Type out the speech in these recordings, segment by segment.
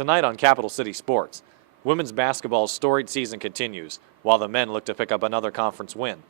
Tonight on Capital City Sports, women's basketball's storied season continues, while the men look to pick up another conference win.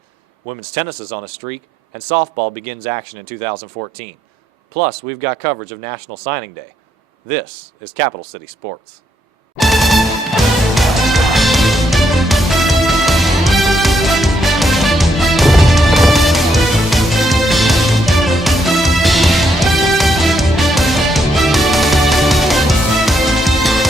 Women's tennis is on a streak, and softball begins action in 2014. Plus, we've got coverage of National Signing Day. This is Capital City Sports.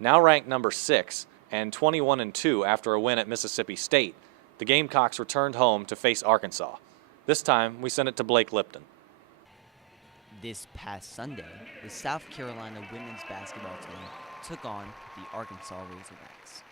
Now ranked number 6 and 21-2 after a win at Mississippi State, the Gamecocks returned home to face Arkansas. This time, we sent it to Blake Lipton. This past Sunday, the South Carolina women's basketball team took on the Arkansas Razorbacks.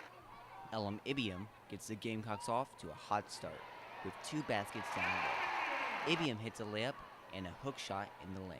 Elam Ibiam gets the Gamecocks off to a hot start with 2 baskets down low. Ibiam hits a layup and a hook shot in the lane.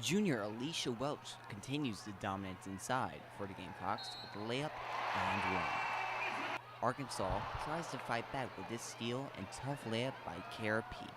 Junior Alicia Welch continues the dominance inside for the Gamecocks with a layup and one. Arkansas tries to fight back with this steal and tough layup by Kara Peak.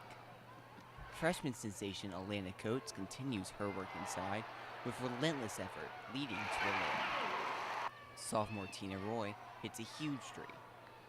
Freshman sensation Alana Coates continues her work inside with relentless effort, leading to a layup. Sophomore Tina Roy hits a huge three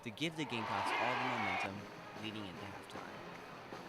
to give the Gamecocks all the momentum leading into halftime.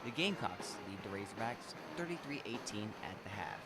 The Gamecocks lead the Razorbacks 33-18 at the half.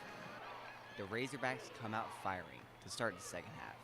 The Razorbacks come out firing to start the second half.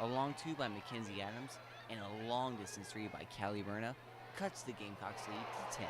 A long 2 by Mackenzie Adams and a long distance 3 by Callie Berna cuts the Gamecocks lead to 10.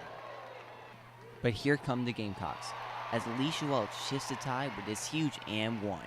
But here come the Gamecocks as Alicia Welch shifts the tie with this huge and one,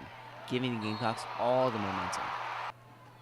giving the Gamecocks all the momentum.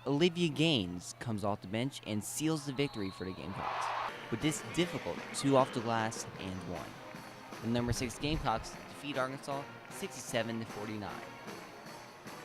Olivia Gaines comes off the bench and seals the victory for the Gamecocks with this difficult 2 off the glass and 1. The number 6 Gamecocks defeat Arkansas 67-49.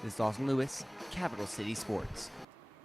This is Austin Lewis, Capital City Sports.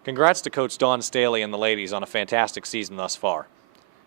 Congrats to Coach Dawn Staley and the ladies on a fantastic season thus far.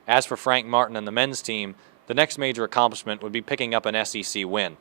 As for Frank Martin and the men's team, the next major accomplishment would be picking up an SEC win,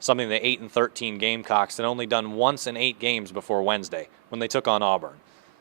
something the 8-13 Gamecocks had only done once in 8 games before Wednesday, when they took on Auburn.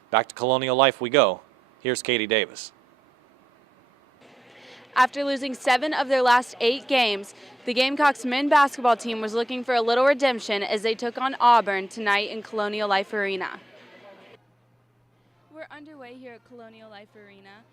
Back to Colonial Life we go. Here's Katie Davis. After losing 7 of their last 8 games, the Gamecocks men's basketball team was looking for a little redemption as they took on Auburn tonight in Colonial Life Arena. We're underway here at Colonial Life Arena.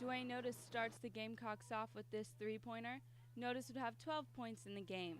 Dwayne Notice starts the Gamecocks off with this 3-pointer. Notice would have 12 points in the game.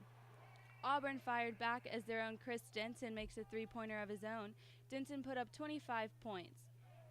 Auburn fired back as their own Chris Denson makes a 3-pointer of his own. Denson put up 25 points.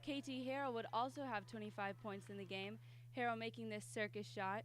KT Harrell would also have 25 points in the game, Harrell making this circus shot.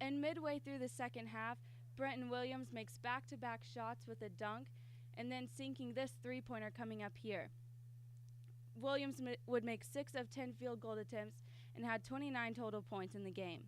And midway through the second half, Brenton Williams makes back-to-back shots with a dunk and then sinking this 3-pointer coming up here. Williams would make 6 of 10 field goal attempts and had 29 total points in the game.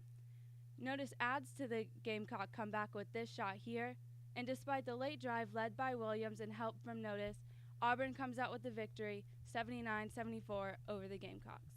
Notice adds to the Gamecock comeback with this shot here, and despite the late drive led by Williams and help from Notice, Auburn comes out with the victory, 79-74 over the Gamecocks.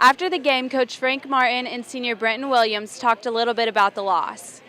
After the game, Coach Frank Martin and senior Brenton Williams talked a little bit about the loss.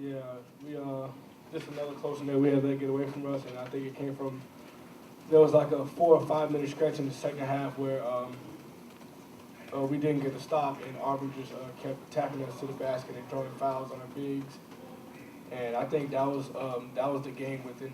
Yeah, we just another close one that we had to get away from us, and I think it came from, there was like a 4 or 5 minute stretch in the second half where we didn't get a stop, and Auburn just kept attacking us to the basket and throwing fouls on our bigs. And I think that was the game within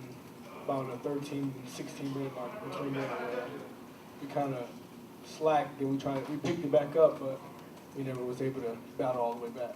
about a 13, 16 minute mark between them where we kind of slacked and we picked it back up, but we never was able to battle all the way back.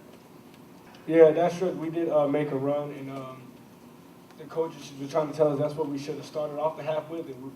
Yeah, that's true. We did make a run, and the coaches were trying to tell us that's what we should have started off the half with, and we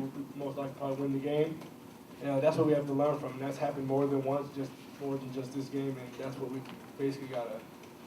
would most likely probably win the game. And that's what we have to learn from, and that's happened more than once, just more than just this game, and that's what we basically got to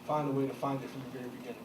find a way to find it from the very beginning.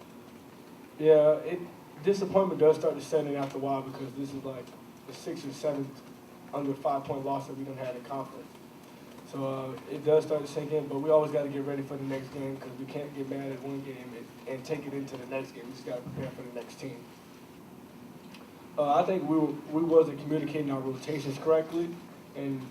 Yeah, disappointment does start to set in after a while because this is like the 6th or 7th under 5-point loss that we done had in conference. So it does start to sink in, but we always got to get ready for the next game because we can't get mad at one game and take it into the next game. We just got to prepare for the next team. I think we wasn't communicating our rotations correctly, and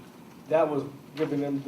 that was giving them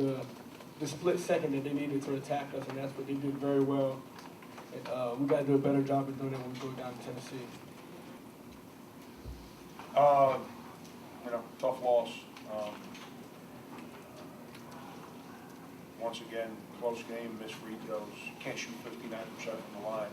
the split second that they needed to attack us, and that's what they did very well. We got to do a better job of doing that when we go down to Tennessee. Tough loss. Once again, close game, missed free throws. Can't shoot 59% from the line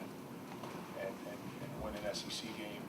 and win an SEC game.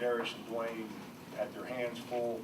Darius and Dwayne had their hands full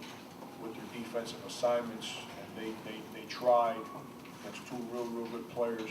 with their defensive assignments, and they tried against two real good players.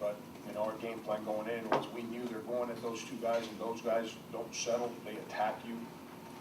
But our game plan going in was we knew they're going at those two guys, and those guys don't settle; they attack you.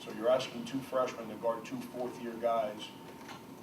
So you're asking two freshmen to guard two fourth-year guys,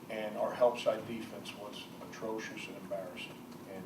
and our help side defense was atrocious and embarrassing. And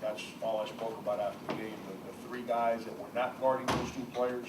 that's all I spoke about after the game. The three guys that were not guarding those two players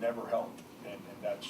never helped. And that's,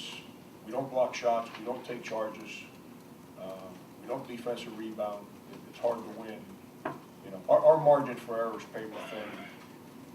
we don't block shots, we don't take charges, we don't defensive rebound. It's hard to win. Our margin for error is paper thin,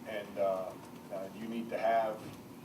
and you need to have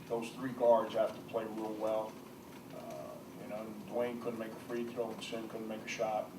those three guards have to play real well. Dwayne couldn't make a free throw, and Sin couldn't make a shot.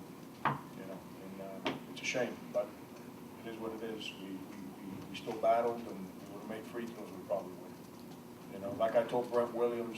It's a shame, but it is what it is. We still battled, and we would have made free throws, we probably would. Like I told Brent Williams,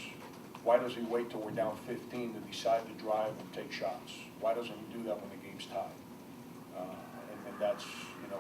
why does he wait till we're down 15 to decide to drive and take shots? Why doesn't he do that when the game's tied? And that's,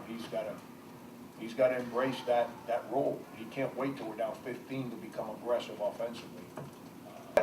he's got to embrace that role. He can't wait till we're down 15 to become aggressive offensively.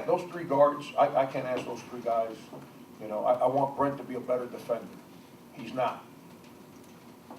Those three guards, I can't ask those three guys. I want Brent to be a better defender. He's not.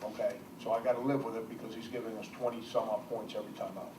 Okay, so I got to live with it because he's giving us 20-some-odd points every time out.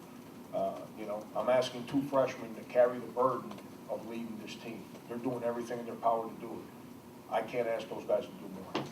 I'm asking two freshmen to carry the burden of leading this team. They're doing everything in their power to do it. I can't ask those guys to do more.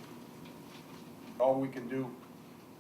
All we can do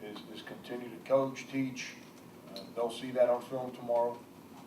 is continue to coach, teach. They'll see that on film tomorrow,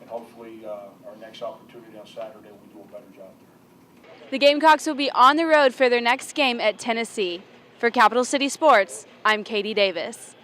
and hopefully our next opportunity on Saturday we do a better job there. The Gamecocks will be on the road for their next game at Tennessee. For Capital City Sports, I'm Katie Davis.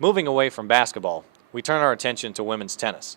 Moving away from basketball, we turn our attention to women's tennis.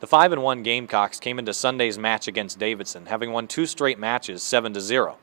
The 5-1 Gamecocks came into Sunday's match against Davidson, having won 2 straight matches 7-0.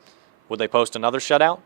Would they post another shutout?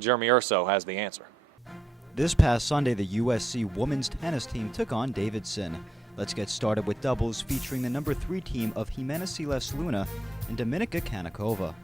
Jeremy Urso has the answer. This past Sunday, the USC women's tennis team took on Davidson. Let's get started with doubles featuring the number 3 team of Jimenez Les Luna and Dominika Kanikova.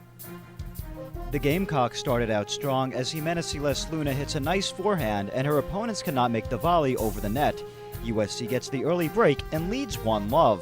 The Gamecocks started out strong as Jimenez Les Luna hits a nice forehand and her opponents cannot make the volley over the net. USC gets the early break and leads 1-0.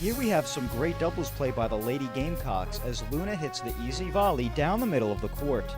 Here we have some great doubles play by the Lady Gamecocks as Luna hits the easy volley down the middle of the court.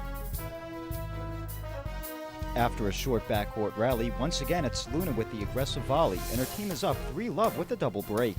After a short backcourt rally, once again it's Luna with the aggressive volley and her team is up 3-0 with the double break.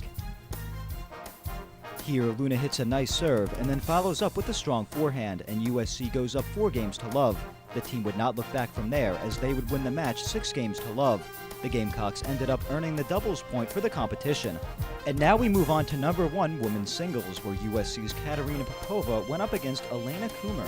Here Luna hits a nice serve and then follows up with a strong forehand and USC goes up 4-0. The team would not look back from there as they would win the match 6-0. The Gamecocks ended up earning the doubles point for the competition. And now we move on to number 1 women's singles where USC's Katerina Popova went up against Elena Kumar.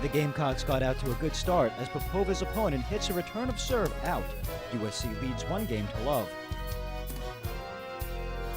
The Gamecocks got out to a good start as Popova's opponent hits a return of serve out. USC leads 1-0.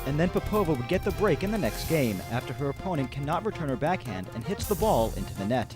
And then Popova would get the break in the next game after her opponent cannot return her backhand and hits the ball into the net.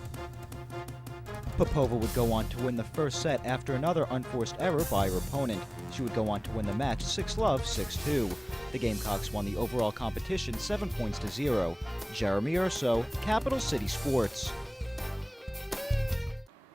Popova would go on to win the first set after another unforced error by her opponent. She would go on to win the match 6-0, 6-2. The Gamecocks won the overall competition 7-0. Jeremy Urso, Capital City Sports.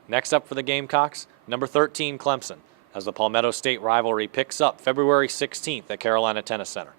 Next up for the Gamecocks, number 13 Clemson, as the Palmetto State rivalry picks up February 16th at Carolina Tennis Center.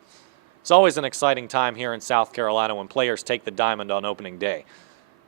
It's always an exciting time here in South Carolina when players take the diamond on opening day.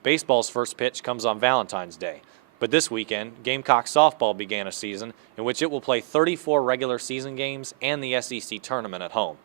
Baseball's first pitch comes on Valentine's Day, but this weekend, Gamecock softball began a season in which it will play 34 regular season games and the SEC tournament at home.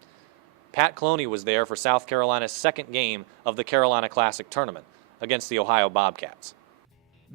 Pat Cloney was there for South Carolina's second game of the Carolina Classic Tournament against the Ohio Bobcats.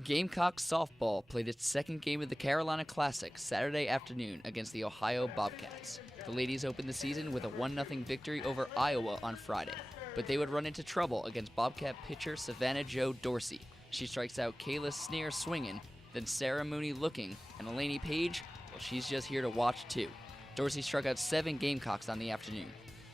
Gamecock softball played its second game of the Carolina Classic Saturday afternoon against the Ohio Bobcats. The ladies opened the season with a 1-0 victory over Iowa on Friday, but they would run into trouble against Bobcat pitcher Savannah Jo Dorsey. She strikes out Kayla Sneer swinging, then Sarah Mooney looking, and Eleni Page but she's just here to watch too. Dorsey struck out 7 Gamecocks on the afternoon.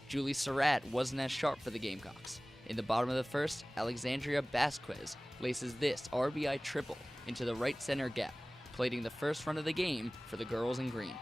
Julie Surratt wasn't as sharp for the Gamecocks. In the bottom of the first, Alexandria Basquez laces this RBI triple into the right center gap, plating the first run of the game for the girls in green.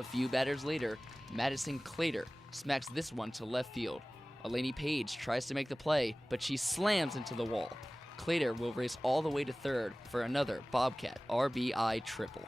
A few batters later, Madison Clater smacks this one to left field. Eleni Page tries to make the play, but she slams into the wall. Clater will race all the way to third for another Bobcat RBI triple.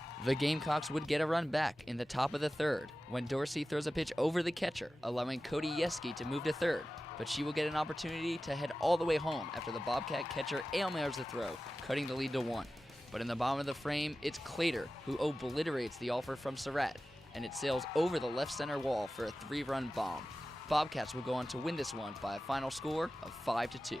The Gamecocks would get a run back in the top of the third when Dorsey throws a pitch over the catcher, allowing Cody Yeski to move to third, but she will get an opportunity to head all the way home after the Bobcat catcher ailmares the throw, cutting the lead to 1. But in the bottom of the frame, it's Clater who obliterates the offer from Surratt, and it sails over the left center wall for a 3-run bomb. Bobcats will go on to win this one by a final score of 5-2.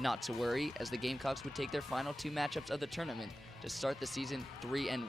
Not to worry, as the Gamecocks would take their final 2 matchups of the tournament to start the season 3-1.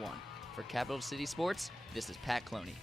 For Capital City Sports, this is Pat Cloney.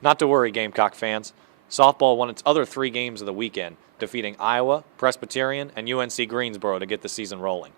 Not to worry, Gamecock fans. Softball won its other 3 games of the weekend, defeating Iowa, Presbyterian, and UNC Greensboro to get the season rolling.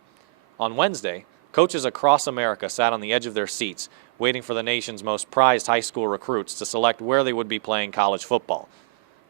On Wednesday, coaches across America sat on the edge of their seats, waiting for the nation's most prized high school recruits to select where they would be playing college football.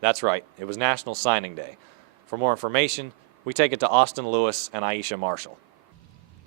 That's right, it was National Signing Day. For more information, we take it to Austin Lewis and Aisha Marshall.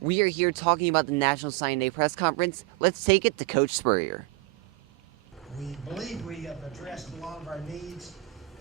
We are here talking about the National Signing Day press conference. Let's take it to Coach Spurrier. We believe we have addressed a lot of our needs.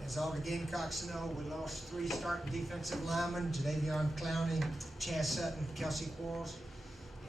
As all the Gamecocks know, we lost 3 starting defensive linemen, Jadavion Clowney, Chaz Sutton, Kelsey Quarles.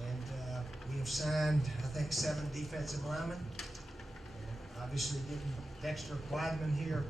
And we have signed, I think, 7 defensive linemen. And obviously getting Dexter Weidman here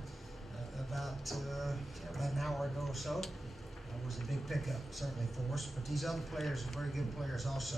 about an hour ago or so. Was a big pickup, certainly for us, but these other players are very good players also.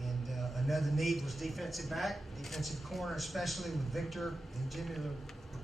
And another need was defensive back, defensive corner, especially with Victor and Jimmy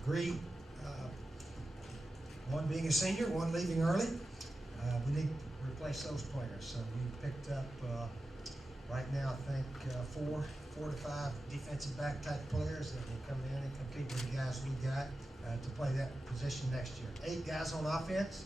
LeGree, one being a senior, one leaving early. We need to replace those players. So we picked up, right now, I think, 4 to 5 defensive back type players that will come in and compete with the guys we got to play that position next year. 8 guys on offense.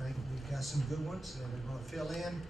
I think we've got some good ones that are going to fill in.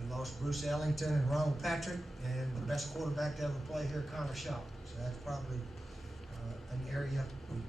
We lost Bruce Ellington and Ronald Patrick, and the best quarterback to ever play here, Connor Shaw. So that's probably an area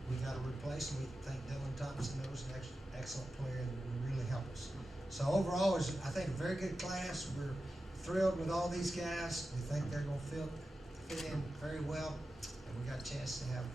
we got to replace, and we think Dylan Thompson knows an excellent player that will really help us. So overall, it's, I think, a very good class. We're thrilled with all these guys. We think they're going to fit in very well, and we got a chance to have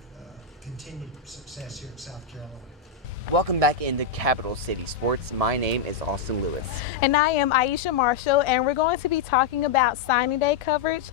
continued success here in South Carolina. Welcome back into Capital City Sports. My name is Austin Lewis. And I am Aisha Marshall, and we're going to be talking about signing day coverage.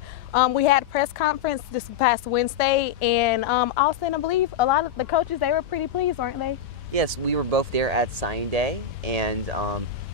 We had a press conference this past Wednesday, and Austin, I believe a lot of the coaches, they were pretty pleased, weren't they? Yes, we were both there at signing day, and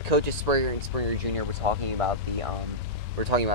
coaches Spurrier and Spurrier Jr. were talking about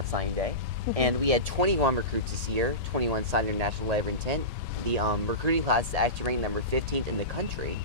signing day. And we had 21 recruits this year, 21 signed their national letter of intent. The recruiting class is actually ranked number 15th in the country.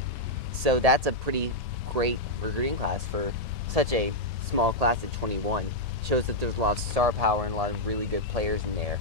So that's a pretty great recruiting class for such a small class of 21. Shows that there's a lot of star power and a lot of really good players in there.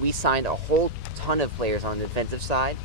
We signed a whole ton of players on the defensive side.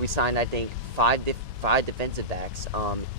We signed, I think, five defensive backs,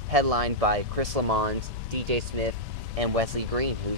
headlined by Chris Lamont, DJ Smith, and Wesley Green, who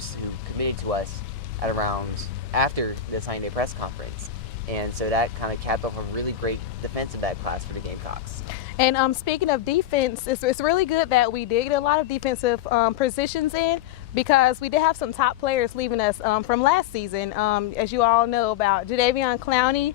committed to us at around after the signing day press conference. And so that kind of capped off a really great defensive back class for the Gamecocks. And speaking of defense, it's really good that we did get a lot of defensive positions in, because we did have some top players leaving us from last season. As you all know about Jadavion Clowney,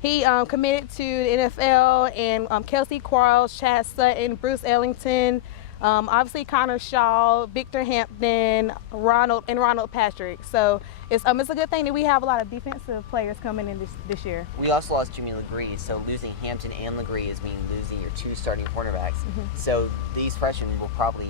he committed to the NFL, and Kelsey Quarles, Chaz Sutton, Bruce Ellington, obviously Connor Shaw, Victor Hampton, Ronald Patrick. So it's a good thing that we have a lot of defensive players coming in this year. We also lost Jimmy LeGree, so losing Hampton and LeGree is meaning losing your 2 starting cornerbacks. So these freshmen will probably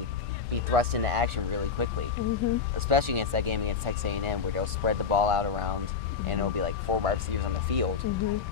be thrust into action really quickly, especially against that game against Texas A&M, where they'll spread the ball out around and it'll be like 4 wide receivers on the field.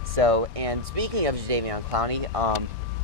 So, and speaking of Jadavion Clowney,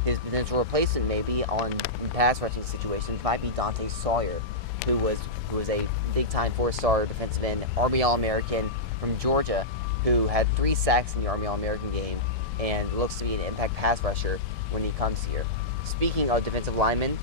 his potential replacement maybe in pass rushing situations might be Dante Sawyer, who was a big-time 4-star defensive end, Army All-American from Georgia, who had 3 sacks in the Army All-American game and looks to be an impact pass rusher when he comes here. Speaking of defensive linemen,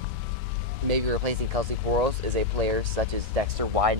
maybe replacing Kelsey Quarles is a player such as Dexter Weidman,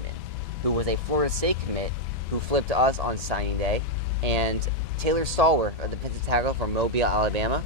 who was a Florida State commit who flipped to us on signing day, and Taylor Stallworth, a defensive tackle from Mobile, Alabama,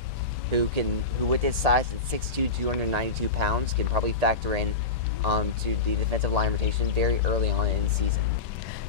who with his size at 6'2", 292 pounds, can probably factor in to the defensive line rotation very early on in the season.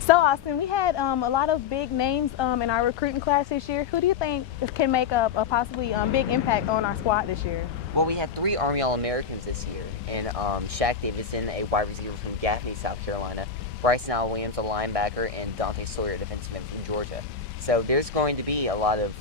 So, Austin, we had a lot of big names in our recruiting class this year. Who do you think can make a possibly big impact on our squad this year? Well, we had 3 Army All-Americans this year, and Shaq Davidson, a wide receiver from Gaffney, South Carolina, Bryson Al Williams, a linebacker, and Dante Sawyer, a defenseman from Georgia. So there's going to be a lot of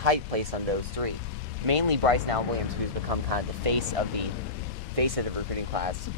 hype placed on those 3. Mainly Bryson Al Williams, who's become kind of the face of the recruiting class.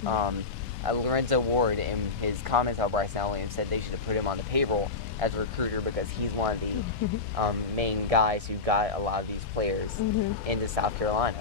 Lorenzo Ward, in his comments about Bryson Al Williams, said they should have put him on the payroll as a recruiter because he's one of the main guys who got a lot of these players into South Carolina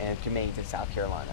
and committing to South Carolina.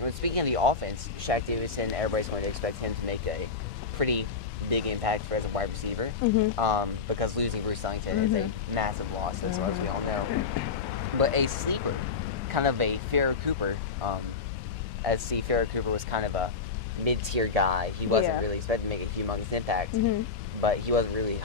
When speaking of the offense, Shaq Davidson, everybody's going to expect him to make a pretty big impact as a wide receiver because losing Bruce Ellington is a massive loss, as we all know. But a sleeper, kind of a Farrah Cooper, as see Farrah Cooper was kind of a mid-tier guy. He wasn't really expected to make a humongous impact, but he wasn't really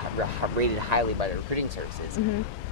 rated highly by the recruiting services.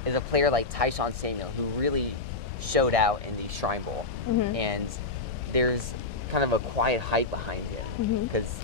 Is a player like Tyshawn Samuel, who really showed out in the Shrine Bowl, and there's kind of a quiet hype behind him because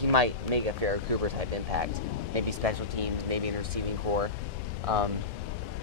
he might make a Farrah Cooper type impact, maybe special teams, maybe in receiving corps.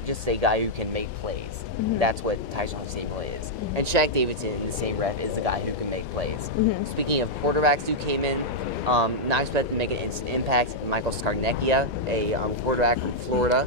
Just a guy who can make plays. That's what Tyshawn Samuel is. And Shaq Davidson, in the same rep, is the guy who can make plays. Speaking of quarterbacks who came in, not expected to make an instant impact, Michael Scarnecchia, a quarterback from Florida,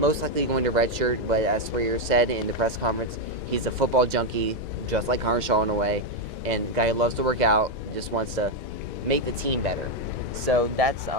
most likely going to redshirt, but as Spurrier said in the press conference, he's a football junkie, just like Connor Shaw in a way, and a guy who loves to work out, just wants to make the team better. So that's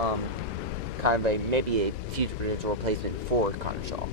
kind of maybe a future potential replacement for Connor Shaw.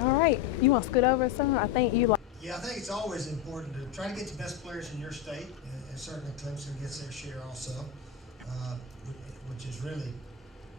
All right, you want to scoot over some? I think you like. Yeah, I think it's always important to try to get the best players in your state, and certainly Clemson gets their share also, which is really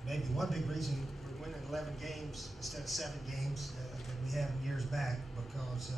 maybe one big reason we're winning 11 games instead of 7 games that we have in years back, because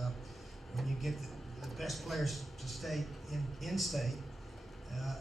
when you get the best players to stay in state,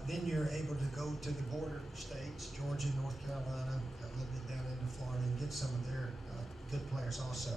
then you're able to go to the border states, Georgia, North Carolina, a little bit down into Florida, and get some of their good players also.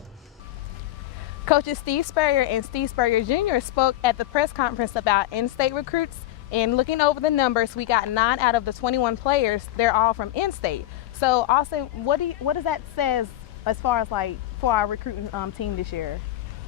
Coaches Steve Spurrier and Steve Spurrier Jr. spoke at the press conference about in-state recruits, and looking over the numbers, we got 9 out of the 21 players. They're all from in-state. So, Austin, what does that says as far as like for our recruiting team this year?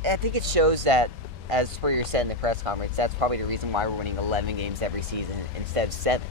I think it shows that, as Spurrier said in the press conference, that's probably the reason why we're winning 11 games every season instead of 7.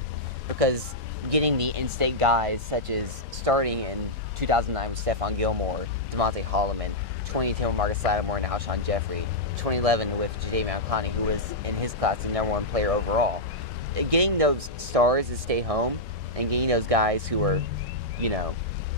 Because getting the in-state guys, such as starting in 2009 with Stephon Gilmore, Devontae Holloman, 2010 with Marcus Lattimore and Alshon Jeffrey, 2011 with Jadeveon Clowney, who was in his class the #1 player overall. Getting those stars to stay home and getting those guys who are,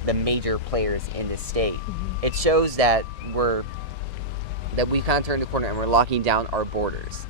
the major players in the state, it shows that we kind of turned the corner and we're locking down our borders.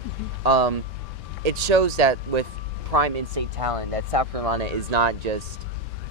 It shows that with prime in-state talent, that South Carolina is not just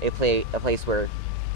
a place where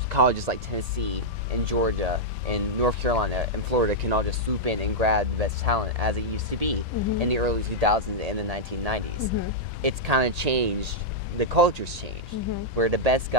colleges like Tennessee and Georgia and North Carolina and Florida can all just swoop in and grab the best talent as it used to be in the early 2000s and the 1990s. It's kind of changed. The culture's changed, where the best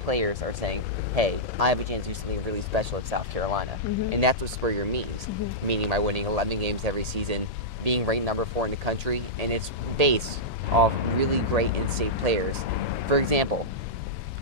players are saying, hey, I have a chance to do something really special at South Carolina. And that's what Spurrier means, meaning by winning 11 games every season, being ranked #4 in the country, and it's based off really great in-state players. For example,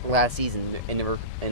last season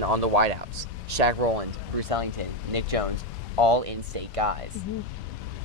on the wideouts, Shaq Rowland, Bruce Ellington, Nick Jones, all in-state guys.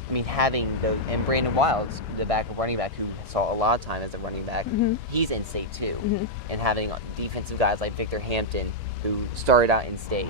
I mean, having and Brandon Wilds, the backup running back who saw a lot of time as a running back, he's in-state too. And having defensive guys like Victor Hampton, who started out in-state,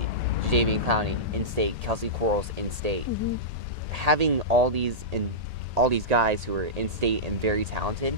Jadeveon Clowney in-state, Kelsey Quarles in-state. Having all these guys who are in-state and very talented,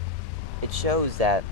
it shows that,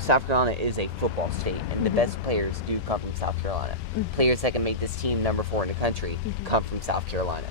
South Carolina is a football state, and the best players do come from South Carolina. Players that can make this team #4 in the country come from South Carolina.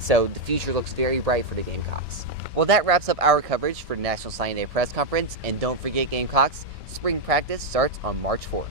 So the future looks very bright for the Gamecocks. Well, that wraps up our coverage for the National Signing Day press conference, and don't forget, Gamecocks, spring practice starts on March 4th.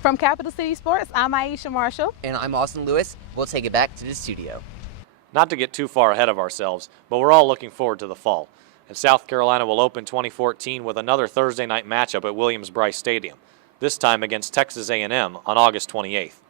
From Capital City Sports, I'm Aisha Marshall. And I'm Austin Lewis. We'll take it back to the studio. Not to get too far ahead of ourselves, but we're all looking forward to the fall. and South Carolina will open 2014 with another Thursday night matchup at Williams-Brice Stadium, this time against Texas A&M on August 28th.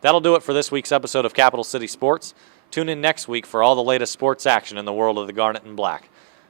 That'll do it for this week's episode of Capital City Sports. Tune in next week for all the latest sports action in the world of the Garnet and Black.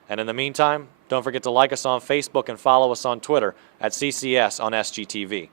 And in the meantime, don't forget to like us on Facebook and follow us on Twitter at CCS on SGTV.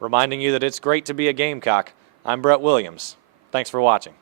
Reminding you that it's great to be a Gamecock, I'm Brett Williams. Thanks for watching.